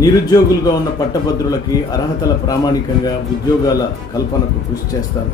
నిరుద్యోగులుగా ఉన్న పట్టభద్రులకి అర్హతల ప్రామాణికంగా ఉద్యోగాల కల్పనకు కృషి చేస్తాను.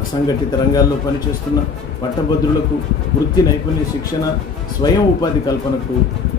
అసంఘటిత రంగాల్లో పనిచేస్తున్న పట్టభద్రులకు వృత్తి నైపుణ్య శిక్షణ, స్వయం ఉపాధి కల్పనకు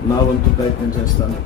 నా వంతు ప్రయత్నం చేస్తాను.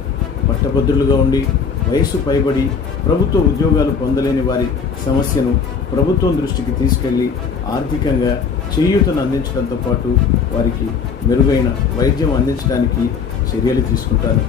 పట్టభద్రులుగా ఉండి వయసు పైబడి ప్రభుత్వ ఉద్యోగాలు పొందలేని వారి సమస్యను ప్రభుత్వం దృష్టికి తీసుకెళ్లి ఆర్థికంగా చేయూతను అందించడంతో పాటు వారికి మెరుగైన వైద్యం అందించడానికి చర్యలు తీసుకుంటాను.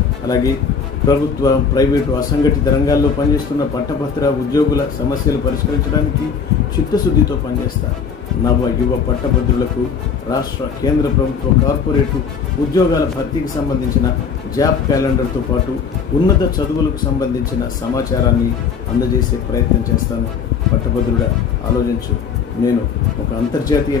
అలాగే ప్రభుత్వ, ప్రైవేటు, అసంఘటిత రంగాల్లో పనిచేస్తున్న పట్టభద్ర ఉద్యోగుల సమస్యలు పరిష్కరించడానికి చిత్తశుద్ధితో పనిచేస్తాను. నవ యువ పట్టభద్రులకు రాష్ట్ర, కేంద్ర ప్రభుత్వ, కార్పొరేటు ఉద్యోగాల భర్తీకి సంబంధించిన జాబ్ క్యాలెండర్తో పాటు ఉన్నత చదువులకు సంబంధించిన సమాచారాన్ని అందజేసే ప్రయత్నం చేస్తాను. పట్టభద్రుడా, ఆలోచించు. నేను ఒక అంతర్జాతీయ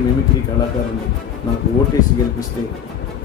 మిమిక్రీ కళాకారుని. నాకు ఓటేసి గెలిపిస్తే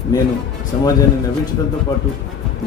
నేను సమాజాన్ని నవ్వించడంతో పాటు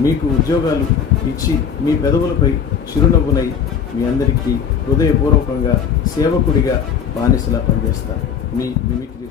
మీకు ఉద్యోగాలు ఇచ్చి మీ పెదవులపై చిరునవ్వునై మీ అందరికీ హృదయపూర్వకంగా సేవకుడిగా బానిసలా పనిచేస్తాను. మీ మిమిక్రీ